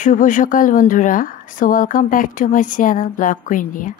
শুভ সকাল বন্ধুরা। So welcome back to my channel blog queen Riya.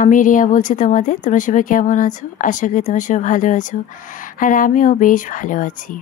আমি রিয়া বলছি তোমরা সবাই কেমন আছো? আশা করি তোমরা সবাই ভালো আছো, আর আমিও বেশ ভালো আছি।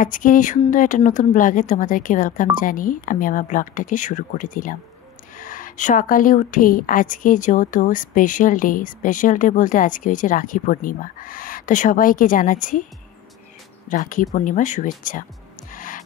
আজকের এই সুন্দর একটা নতুন ব্লগে তোমাদেরকে ওয়েলকাম জানিয়ে আমি আমার ব্লগটাকে শুরু করে দিলাম। সকালে উঠেই আজকে যেহেতু স্পেশাল ডে বলতে আজকে হয়েছে রাখি পূর্ণিমা, তো সবাইকে জানাচ্ছি রাখি পূর্ণিমার শুভেচ্ছা।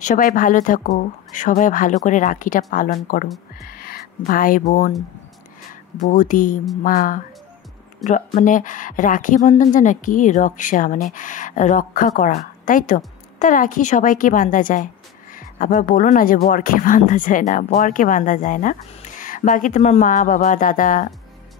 সবাই ভালো থাকো, সবাই ভালো করে রাখিটা পালন করো। ভাই বোন, বৌদি, মা, মানে রাখি বন্ধন যেন কি রক্ষা করা, তাই তো। তা রাখি সবাইকে বাঁধা যায়, আবার বলো না যে বরকে বাঁধা যায় না, বরকে বাঁধা যায় না। বাকি তোমার মা বাবা দাদা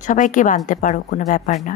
সবাইকে বাঁধতে পারো, কোনো ব্যাপার না।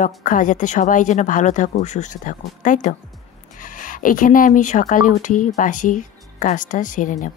রক্ষা, যাতে সবাই যেন ভালো থাকুক সুস্থ থাকুক, তাই তো। এখানে আমি সকালে উঠি, বাসি কাজটা সেরে নেব।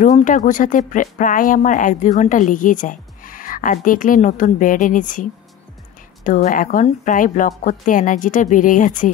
রুমটা গোছাতে প্রায় আমার 1-2 ঘন্টা লেগে যায়। আর দেখলে নতুন বেড এনেছি, তো এখন প্রায় ব্লগ করতে এনার্জিটা বেড়ে গেছে।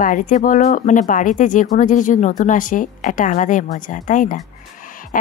বাড়িতে বলো, বাড়িতে যে কোনো জিনিস যদি নতুন আসে একটা আলাদাই মজা, তাই না।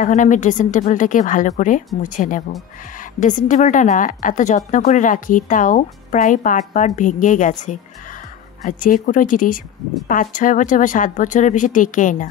এখন আমি ড্রেসিং টেবিলটাকে ভালো করে মুছে নেব। ড্রেসিং টেবিলটা না এত যত্ন করে রাখি, তাও প্রায় পার্ট ভেঙে গেছে। আর যে কোনো জিনিস 5-6 বছর বা 7 বছরের বেশি টেকেই না,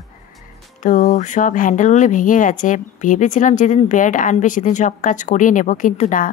তো সব হ্যান্ডেলগুলি ভেঙে গেছে। ভেবেছিলাম যেদিন বেড আনবে সেদিন সব কাজ করিয়ে নেব, কিন্তু না,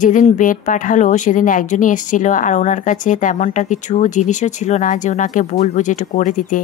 যেদিন বেড পাঠালো সেদিন একজনই এসেছিলো, আর ওনার কাছে তেমনটা কিছু জিনিসও ছিল না যে ওনাকে বলবো যে একটু করে দিতে।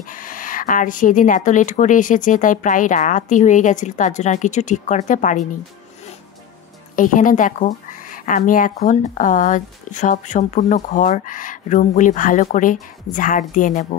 আর সেদিন এত লেট করে এসেছে, তাই প্রায় রাতই হয়ে গেছিলো, তার জন্য আর কিছু ঠিক করতে পারিনি। এখানে দেখো আমি এখন সব সম্পূর্ণ ঘর রুমগুলি ভালো করে ঝাড় দিয়ে নেব।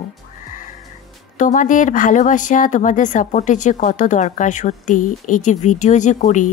তোমাদের ভালোবাসা, তোমাদের সাপোর্টের যে কত দরকার সত্যি। এই যে ভিডিও যে করি,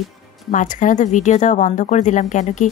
মাঝখানে তো ভিডিও দেওয়া বন্ধ করে দিলাম, কেন কি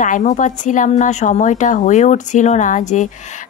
টাইমও পাচ্ছিলাম না, সময়টা হয়ে উঠছিল না যে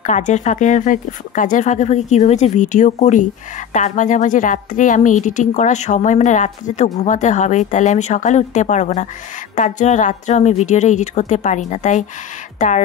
কাজের ফাঁকে কীভাবে যে ভিডিও করি। তার মাঝামাঝি রাত্রে আমি এডিটিং করার সময়, রাত্রে তো ঘুমাতে হবে, তাহলে আমি সকালে উঠতে পারবো না, তার জন্য রাত্রেও আমি ভিডিওটা এডিট করতে পারি না। তাই তার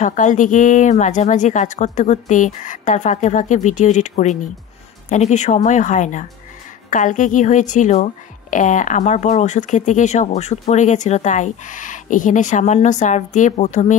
সকাল দিকে মাঝামাঝি কাজ করতে করতে তার ফাঁকে ভিডিও এডিট করে নিই, কেন কি সময় হয় না। কালকে কি হয়েছিল, আমার বড় ওষুধ খেতে গিয়ে সব ওষুধ পড়ে গেছিলো, তাই এখানে সামান্য সার্ফ দিয়ে প্রথমে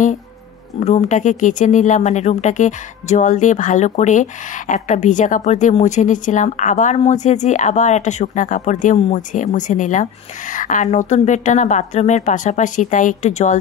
রুমটাকে কেচে নিলাম, রুমটাকে জল দিয়ে ভালো করে একটা ভিজা কাপড় দিয়ে মুছে নিচ্ছিলাম, আবার মুছেছি, আবার একটা শুকনা কাপড় দিয়ে মুছে নিলাম। আর নতুন বেডটা না বাথরুমের পাশাপাশি, তাই একটু জল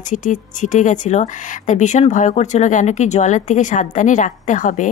ছিটে গেছিলো, তাই ভীষণ ভয় করছিল, কেন কি জলের থেকে সাবধানে রাখতে হবে।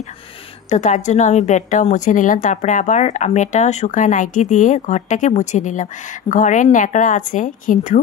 তো তার জন্য আমি বেডটাও মুছে নিলাম, তারপরে আবার আমি একটা শুকনা নাইটি দিয়ে ঘরটাকে মুছে নিলাম। ঘরের ন্যাকড়া আছে, কিন্তু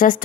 জাস্ট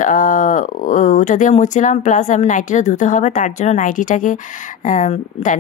ওটা দিয়ে মুছছিলাম, প্লাস আমি নাইটিটা ধুতে হবে, তার জন্য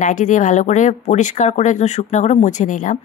নাইটি দিয়ে ভালো করে পরিষ্কার করে একদম শুকনো করে মুছে নিলাম,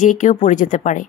যে কেউ পড়ে যেতে পারে।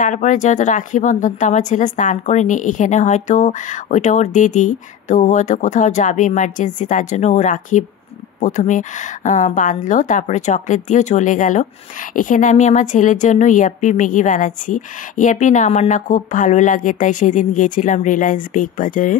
তারপরে যেহেতু রাখি বন্ধন, তো আমার ছেলে স্নান করেনি, এখানে হয়তো ওইটা ওর দিদি, তো হয়তো কোথাও যাবে ইমার্জেন্সি, তার জন্য ও রাখি প্রথমে বাঁধলো, তারপরে চকলেট দিয়েও চলে গেল। এখানে আমি আমার ছেলের জন্য ইয়াপ্পি ম্যাগি বানাচ্ছি। ইয়াপ্পি না আমার না খুব ভালো লাগে, তাই সেদিন গিয়েছিলাম রিলায়েন্স বিগ বাজারে,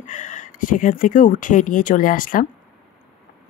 সেখান থেকে উঠিয়ে নিয়ে চলে আসলাম।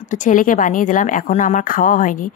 তো ছেলেকে বানিয়ে দিলাম, এখনও আমার খাওয়া হয়নি,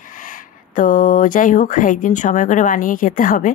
তো যাই হোক একদিন সময় করে বানিয়ে খেতে হবে।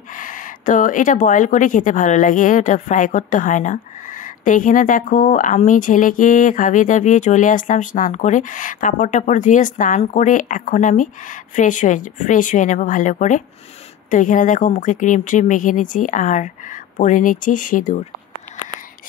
তো এটা বয়েল করে খেতে ভালো লাগে, এটা ফ্রাই করতে হয় না। তো এখানে দেখো আমি ছেলেকে খাইয়ে দাবিয়ে চলে আসলাম, স্নান করে কাপড় টাপড় ধুয়ে স্নান করে এখন আমি ফ্রেশ হয়ে নেব ভালো করে। তো এখানে দেখো মুখে ক্রিম মেখে নিচ্ছি আর পরে নিচ্ছি সিঁদুর।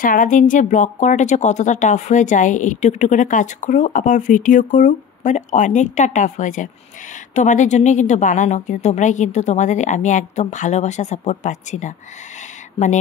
সারাদিন যে ব্লগ করাটা যে কতটা টাফ হয়ে যায়, একটু একটু করে কাজ করো আবার ভিডিও করো, অনেকটা টাফ হয়ে যায়। তোমাদের জন্যই কিন্তু বানানো, কিন্তু তোমরাই কিন্তু তোমাদের আমি একদম ভালোবাসা সাপোর্ট পাচ্ছি না,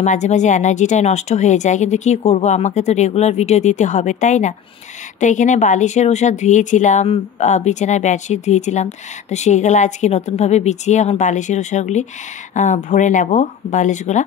মাঝে মাঝে এনার্জিটাই নষ্ট হয়ে যায়, কিন্তু কি করব, আমাকে তো রেগুলার ভিডিও দিতে হবে, তাই না। তো এখানে বালিশের ওষুধ ধুয়েছিলাম, বিছানার বেডশিট ধুয়েছিলাম, তো সেইগুলো আজকে নতুনভাবে বিছিয়ে এখন বালিশের ওষুধগুলি ভরে নেব বালিশগুলা।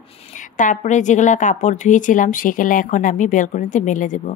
তারপরে যেগুলো কাপড় ধুয়েছিলাম সেগুলো এখন আমি বেলকনিতে মেলে দেবো।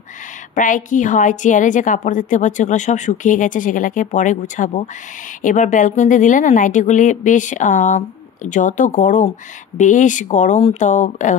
প্রায় কি হয়, চেয়ারে যে কাপড় দেখতে পাচ্ছ ওগুলো সব শুকিয়ে গেছে, সেগুলোকে পরে গুছাবো। এবার বেলকনিতে দিলে না নাইটিগুলি বেশ যত গরম, বেশ গরম, তো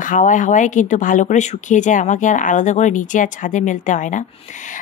হাওয়ায় হাওয়ায় কিন্তু ভালো করে শুকিয়ে যায়, আমাকে আর আলাদা করে নিচে আর ছাদে মেলতে হয় না।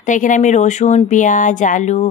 তো এখানে আমি রসুন, পেঁয়াজ, আলু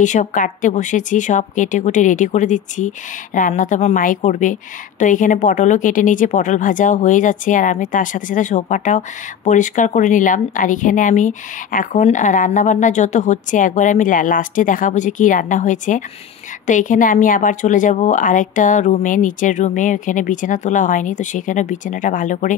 এইসব কাটতে বসেছি, সব কেটে কুটে রেডি করে দিচ্ছি। রান্না তো আমার মাই করবে। তো এখানে পটলও কেটে নিয়েছি, পটল ভাজাও হয়ে যাচ্ছে, আর আমি তার সাথে সাথে সোফাটাও পরিষ্কার করে নিলাম। আর এখানে আমি এখন রান্না বান্না যত হচ্ছে একবার আমি লাস্টে দেখাবো যে কী রান্না হয়েছে। তো এখানে আমি আবার চলে যাব আরেকটা রুমে, নিচের রুমে। এখানে বিছানা তোলা হয়নি, তো সেখানে বিছানাটা ভালো করে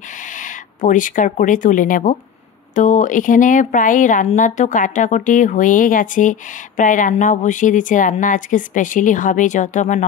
পরিষ্কার করে তুলে নেব। তো এখানে প্রায় রান্না তো কাটাকুটি হয়ে গেছে, প্রায় রান্নাও বসিয়ে দিচ্ছে। রান্না আজকে স্পেশালি হবে, যত আমার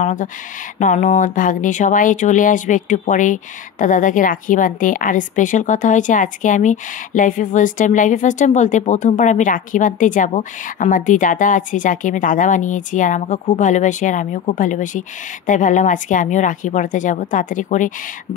ননদ ভাগ্নি সবাই চলে আসবে একটু পরে, তা দাদাকে রাখি বাঁধতে। আর স্পেশাল কথা হয়েছে, আজকে আমি লাইফে ফার্স্ট টাইম বলতে প্রথমবার আমি রাখি বাঁধতে যাব। আমার 2 দাদা আছে, যাকে আমি দাদা বানিয়েছি, আর আমাকে খুব ভালোবাসি আর আমিও খুব ভালোবাসি। তাই ভাবলাম আজকে আমিও রাখি পরাতে যাব, তাড়াতাড়ি করে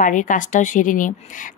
বাড়ির কাজটাও সেরে নিই।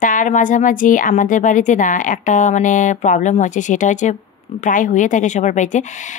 তার মাঝামাঝি আমাদের বাড়িতে না একটা মানে প্রবলেম হয়েছে, সেটা হচ্ছে প্রায় হয়ে থাকে সবার বাড়িতে,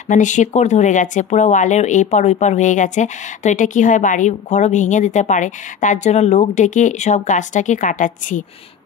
মানে শিকড় ধরে গেছে, পুরো ওয়ালের এপার ওইপার হয়ে গেছে। তো এটা কি হয়, বাড়ি ঘরও ভেঙে দিতে পারে, তার জন্য লোক ডেকে সব গাছটাকে কাটাচ্ছি।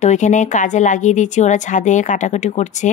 তো এখানে কাজে লাগিয়ে দিচ্ছি, ওরা ছাদে কাটাকুটি করছে।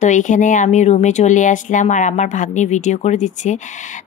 তো এখানে আমি রুমে চলে আসলাম, আর আমার ভাগ্নি ভিডিও করে দিচ্ছে।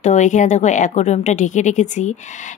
তো এখানে দেখো অ্যাকোয়ারিয়ামটা ঢেকে রেখেছি,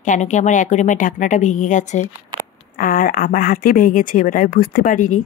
কেন কি আমার অ্যাকোয়ারিয়ামের ঢাকনাটা ভেঙে গেছে, আর আমার হাতেই ভেঙেছে, এবার আমি বুঝতে পারিনি।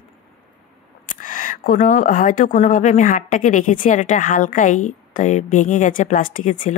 হয়তো কোনোভাবে আমি হাতটাকে রেখেছি, আর এটা হালকাই তাই ভেঙে গেছে, প্লাস্টিকের ছিল।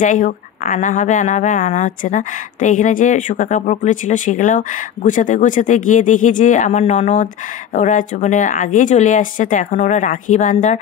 যাই হোক, আনা হবে আর আনা হচ্ছে না। তো এখানে যে শুকা কাপড়গুলো ছিল সেগুলোও গুছাতে গিয়ে দেখি যে আমার ননদ ওরা মানে আগেই চলে আসছে। তো এখন ওরা রাখি বাঁধার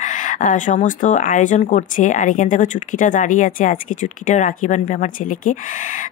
সমস্ত আয়োজন করছে। আর এখান থেকে চুটকিটা দাঁড়িয়ে আছে, আজকে চুটকিটাও রাখি বাঁধবে আমার ছেলেকে।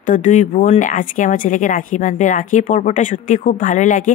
তো 2 বোন আজকে আমার ছেলেকে রাখি বাঁধবে। রাখির পর্বটা সত্যি খুব ভালোই লাগে।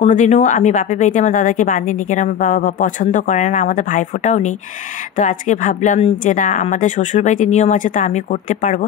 কোনোদিনও আমি বাপের বাড়িতে আমার দাদাকে বাঁধিনি, কেন আমার বাবা পছন্দ করে না, আমাদের ভাইফোঁটাও নেই। তো আজকে ভাবলাম যে না, আমাদের শ্বশুরবাড়িতে নিয়ম আছে, তো আমি করতে পারবো।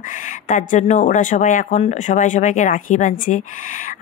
তার জন্য ওরা সবাই এখন সবাইকে রাখি বাঁধছে।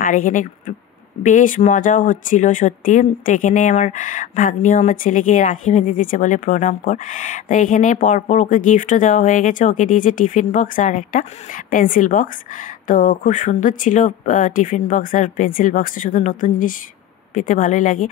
আর এখানে বেশ মজাও হচ্ছিল সত্যি। তো এখানে আমার ভাগ্নিও আমার ছেলেকে রাখি বেঁধে দিয়েছে, বলে প্রণাম কর। তো এখানে পরপর ওকে গিফটও দেওয়া হয়ে গেছে, ওকে দিয়েছে টিফিন বক্স আর একটা পেন্সিল বক্স। তো খুব সুন্দর ছিল টিফিন বক্স আর পেন্সিল বক্সটা, শুধু নতুন জিনিস পেতে ভালোই লাগে।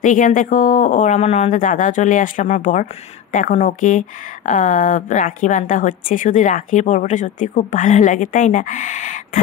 তো এখানে দেখো ওর আমার ননদের দাদাও চলে আসলো, আমার বর। তো এখন ওকে রাখি বাঁধা হচ্ছে। শুধু রাখির পর্বটা সত্যি খুব ভালো লাগে, তাই না? তো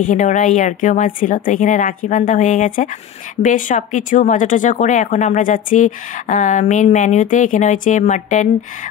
এখানে ওরা ইয়ার্কিও মারছিল। তো এখানে রাখি বাঁধা হয়ে গেছে, বেশ সব কিছু মজা টজা করে এখন আমরা যাচ্ছি মেন মেনুতে। এখানে হয়েছে মাটন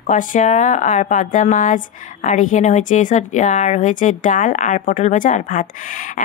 কষা আর পাবদা মাছ, আর এখানে হয়েছে ডাল আর পটল ভাজা আর ভাত।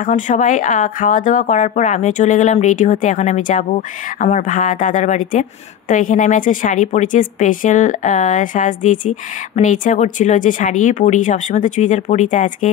এখন সবাই খাওয়া দাওয়া করার পর আমিও চলে গেলাম রেডি হতে। এখন আমি যাব আমার দাদার বাড়িতে। তো এখানে আমি আজকে শাড়ি পরেছি, স্পেশাল সাজ দিয়েছি, মানে ইচ্ছা করছিল যে শাড়িই পরি, সবসময় তো চুড়িদার পরি, তাই আজকে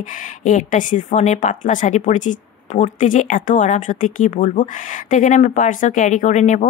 এই একটা শিফনের পাতলা শাড়ি পরেছি। পরতে যে এত আরাম, সত্যি কী বলবো। তো এখানে আমি পার্সও ক্যারি করে নেব।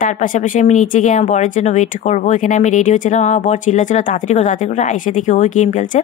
তার পাশাপাশি আমি নিচে গিয়ে আমার বরের জন্য ওয়েট করব। এখানে আমি রেডি হচ্ছিলাম, আমার বর চিল্লাচ্ছিল তাড়াতাড়ি করে। এসে দেখি ওই গেম খেলছে।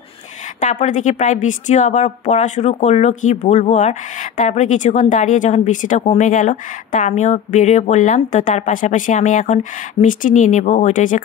তারপরে দেখি প্রায় বৃষ্টিও আবার পড়া শুরু করলো, কি বলবো আর। তারপরে কিছুক্ষণ দাঁড়িয়ে যখন বৃষ্টিটা কমে গেল, তা আমিও বেরিয়ে পড়লাম। তো তার পাশাপাশি আমি এখন মিষ্টি নিয়ে নেব, ওইটা হচ্ছে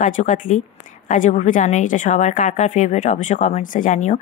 কাজু কাতলি। কাজু বরফি জানোই, এটা সবার কার কার ফেভারিট অবশ্যই কমেন্টসে জানিও।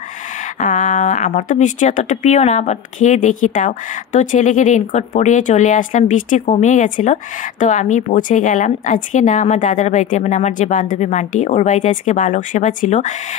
আমার তো মিষ্টি অতটা প্রিয় না, বাট খেয়ে দেখি তাও। তো ছেলেকে রেনকোট পরিয়ে চলে আসলাম, বৃষ্টি কমিয়ে গেছিলো। তো আমি পৌঁছে গেলাম আজকে না আমার দাদার বাড়িতে, মানে আমার যে বান্ধবী মানটি, ওর বাড়িতে আজকে বালক সেবা ছিল।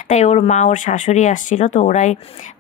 তাই ওর মা ওর শাশুড়ি আসছিল, তো ওরাই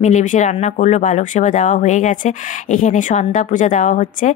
মিলেমিশে রান্না করলো, বালক সেবা দেওয়া হয়ে গেছে। এখানে সন্ধ্যা পূজা দেওয়া হচ্ছে।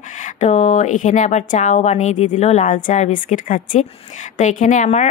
তো এখানে আবার চাও বানিয়ে দিয়ে দিল, লাল চা আর বিস্কিট খাচ্ছি। তো এখানে আমার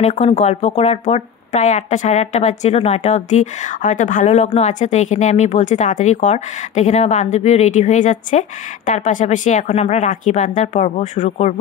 অনেকক্ষণ গল্প করার পর প্রায় 8টা সাড়ে 8টা বাজছিল, 9টা অবধি হয়তো ভালো লগ্ন আছে। তো এখানে আমি বলছি তাড়াতাড়ি কর। তো এখানে আমার বান্ধবীও রেডি হয়ে যাচ্ছে। তার পাশাপাশি এখন আমরা রাখি বাঁধার পর্ব শুরু করব।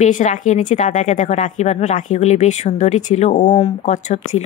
বেশ রাখি এনেছি দাদাকে, দেখো রাখি বাঁধবো। রাখিগুলি বেশ সুন্দরই ছিল, ওম কচ্ছপ ছিল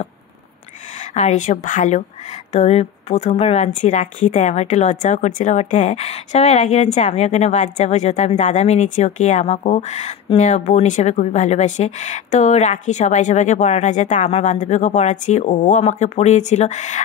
আর এসব ভালো। তো আমি প্রথমবার বাঁধছি রাখি, তাই আমার একটু লজ্জাও করছিলো। বাট হ্যাঁ, সবাই রাখি বাঁধছে, আমিও কেন বাদ যাবো, যেহেতু আমি দাদা মেনেছি ওকে, আমাকেও বোন হিসেবে খুবই ভালোবাসে। তো রাখি সবাইকে পরানো যায়, তা আমার বান্ধবীকেও পরাচ্ছি, ও আমাকে পরিয়েছিল।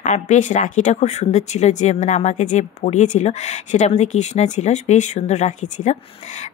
আর বেশ রাখিটা খুব সুন্দর ছিল, যে মানে আমাকে যে পরিয়েছিল সেটার মধ্যে কৃষ্ণ ছিল, বেশ সুন্দর রাখি ছিল।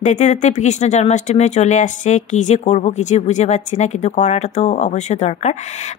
দেখতে দেখতে কৃষ্ণ জন্মাষ্টমীও চলে আসছে, কী যে করবো কিছুই বুঝে পাচ্ছি না, কিন্তু করাটা তো অবশ্যই দরকার।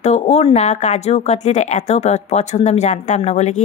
তো ওর না কাজু কাতলি এটা এত পছন্দ আমি জানতাম না, বলে কি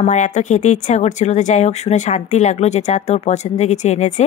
আমার এত খেতে ইচ্ছা করছিল। তো যাই হোক, শুনে শান্তি লাগলো যে যা তোর পছন্দের কিছু এনেছে।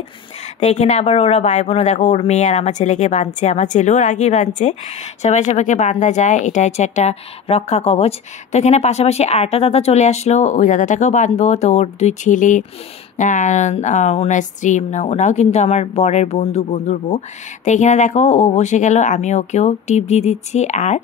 তো এখানে আবার ওরা ভাই বোনও দেখো, ওর মেয়ে আর আমার ছেলেকে বাঁধছে, আমার ছেলেও আগেই বাঁধছে, সবাই সবাইকে বাঁধা যায়, এটা হচ্ছে একটা রক্ষা কবচ। তো এখানে পাশাপাশি আরেকটা দাদা চলে আসলো, ওই দাদাটাকেও বাঁধবো। তো ওর 2 ছেলে, ওনার স্ত্রী, ওনাও কিন্তু আমার বরের বন্ধুর বউ। তো এখানে দেখো ও বসে গেল, আমি ওকেও টিপ দিয়ে দিচ্ছি, আর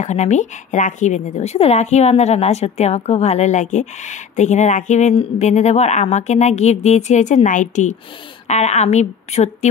এখন আমি রাখি বেঁধে দেবো। শুধু রাখি বাঁধাটা না, সত্যি আমার খুব ভালো লাগে। তো এখানে রাখি বেঁধে দেবো। আর আমাকে না গিফট দিয়েছি হয়েছে নাইটি। আর আমি সত্যি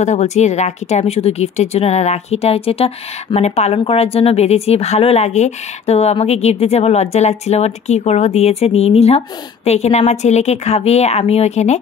কথা বলছি, রাখিটা আমি শুধু গিফটের জন্য না, রাখিটা হচ্ছে এটা মানে পালন করার জন্য বেঁধেছি, ভালো লাগে। তো আমাকে গিফট দিতে আমার লজ্জা লাগছিলো, বাট কী করবো, দিয়েছে, নিয়ে নিলাম। তো এখানে আমার ছেলেকে খাইয়ে আমিও এখানে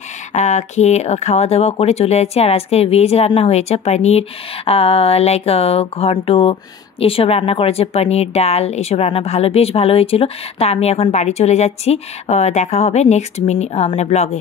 খাওয়া দাওয়া করে চলে যাচ্ছি। আর আজকে ভেজ রান্না হয়েছে, পনির লাইক ঘন্ট এসব রান্না করেছে, পনির, ডাল, এসব রান্না বেশ ভালো হয়েছিল। তো আমি এখন বাড়ি চলে যাচ্ছি, দেখা হবে নেক্সট মানে ব্লগে।